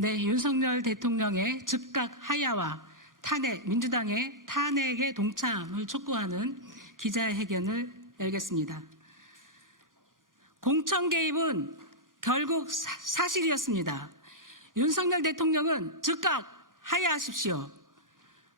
네, 윤석열 대통령의 즉각 하야와 민주당의 탄핵에 동참을 촉구하는 기자회견을 열겠습니다. 공천 개입은 결국 사실이었습니다. 윤석열 대통령은 즉각 하야하십시오.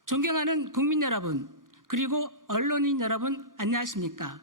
존경하는 국민 여러분, 그리고 언론인 여러분, 안녕하십니까?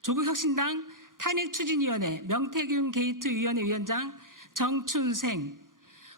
조국혁신당 탄핵추진위원회 명태균 게이트위원회 위원장 정춘생,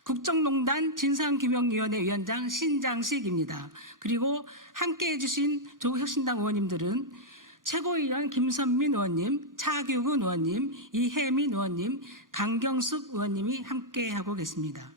국정농단 진상규명위원회 위원장 신장식입니다. 그리고 함께해 주신 조국혁신당 의원님들은 최고위원 김선민 의원님, 차규근 의원님, 이혜민 의원님, 강경숙 의원님이 함께하고 계십니다.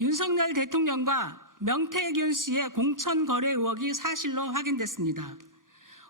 윤석열 대통령과 명태균 씨의 공천 거래 의혹이 사실로 확인됐습니다.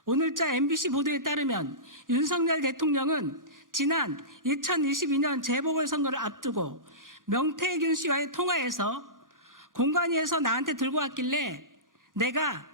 오늘자 MBC 보도에 따르면 윤석열 대통령은 지난 2022년 재보궐선거를 앞두고 명태균 씨와의 통화에서 공관위에서 나한테 들고 왔길래 내가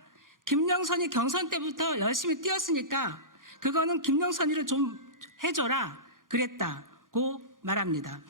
김영선이 경선 때부터 열심히 뛰었으니까 그거는 김영선이를 좀 해줘라 그랬다고 말합니다.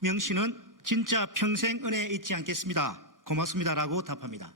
명 씨는 진짜 평생 은혜에 잊지 않겠습니다. 고맙습니다라고 답합니다.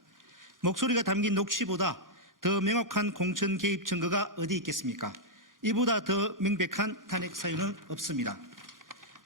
목소리가 담긴 녹취보다 더 명확한 공천 개입 증거가 어디 있겠습니까? 이보다 더 명백한 탄핵 사유는 없습니다.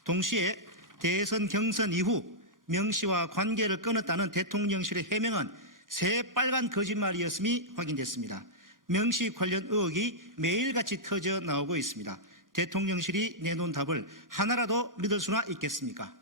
동시에 대선 경선 이후 명 씨와 관계를 끊었다는 대통령실의 해명은 새빨간 거짓말이었음이 확인됐습니다. 명 씨 관련 의혹이 매일같이 터져 나오고 있습니다. 대통령실이 내놓은 답을 하나라도 믿을 수나 있겠습니까?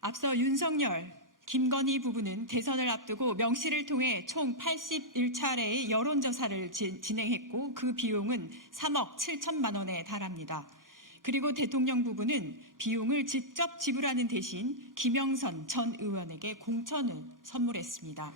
앞서 윤석열, 김건희 부부는 대선을 앞두고 명 씨를 통해 총 81차례의 여론조사를 진행했고 그 비용은 3억 7천만 원에 달합니다. 그리고 대통령 부부는 비용을 직접 지불하는 대신 김영선 전 의원에게 공천을 선물했습니다.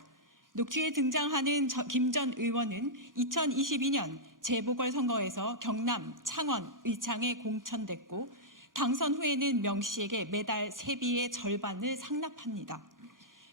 녹취에 등장하는 김 전 의원은 2022년 재보궐선거에서 경남, 창원, 의창에 공천됐고 당선 후에는 명 씨에게 매달 세비의 절반을 상납합니다.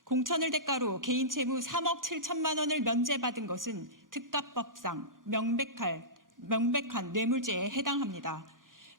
공천을 대가로 개인 채무 3억 7천만 원을 면제받은 것은 특가법상 명백한 뇌물죄에 해당합니다.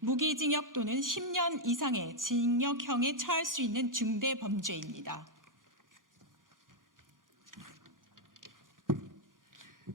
무기징역 또는 10년 이상의 징역형에 처할 수 있는 중대 범죄입니다.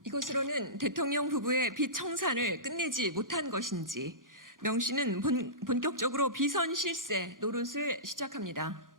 이것으로는 대통령 부부의 빚 청산을 끝내지 못한 것인지 명 씨는 본격적으로 비선 실세 노릇을 시작합니다.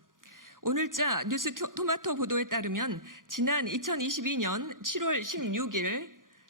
오늘자 뉴스토마토 보도에 따르면 지난 2022년 7월 16일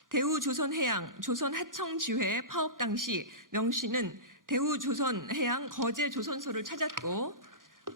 대우조선해양 조선하청지회 파업 당시 명 씨는 대우조선해양 거제조선소를 찾았고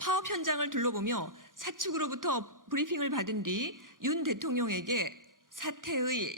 파업 현장을 둘러보며 사측으로부터 브리핑을 받은 뒤 윤 대통령에게 사태의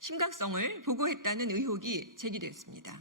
심각성을 보고했다는 의혹이 제기됐습니다.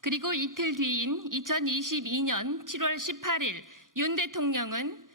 그리고 이틀 뒤인 2022년 7월 18일 윤 대통령은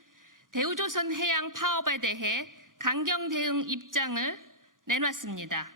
대우조선 해양 파업에 대해 강경 대응 입장을 내놨습니다.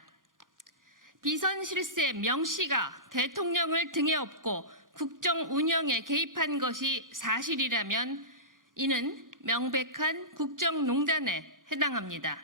비선 실세 명 씨가 대통령을 등에 업고 국정 운영에 개입한 것이 사실이라면 이는 명백한 국정농단에 해당합니다.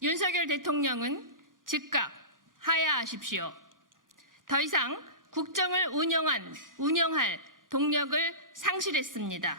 윤석열 대통령은 즉각 하야하십시오. 더 이상 국정을 운영할 동력을 상실했습니다.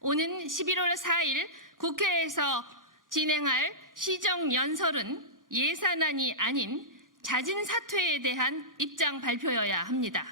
오는 11월 4일 국회에서 진행할 시정연설은 예산안이 아닌 자진 사퇴에 대한 입장 발표여야 합니다.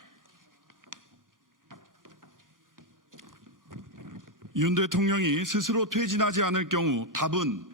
윤 대통령이 스스로 퇴진하지 않을 경우 답은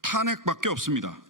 탄핵밖에 없습니다.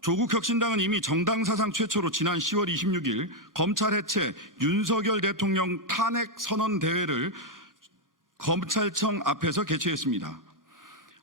조국혁신당은 이미 정당 사상 최초로 지난 10월 26일 검찰 해체 윤석열 대통령 탄핵 선언 대회를 검찰청 앞에서 개최했습니다.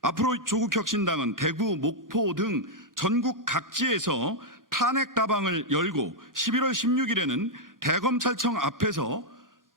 앞으로 조국혁신당은 대구, 목포 등 전국 각지에서 탄핵 다방을 열고 11월 16일에는 대검찰청 앞에서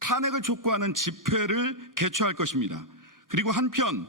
탄핵을 촉구하는 집회를 개최할 것입니다. 그리고 한편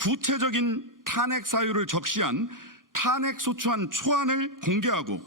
구체적인 탄핵 사유를 적시한 탄핵소추안 초안을 공개하고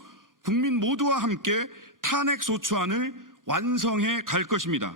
국민 모두와 함께 탄핵소추안을 완성해 갈 것입니다.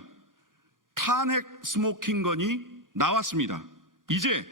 탄핵 스모킹건이 나왔습니다. 이제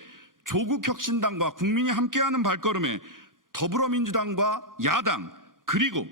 조국혁신당과 국민이 함께하는 발걸음에 더불어민주당과 야당 그리고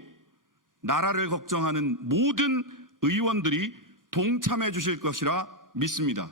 나라를 걱정하는 모든 의원들이 동참해 주실 것이라 믿습니다.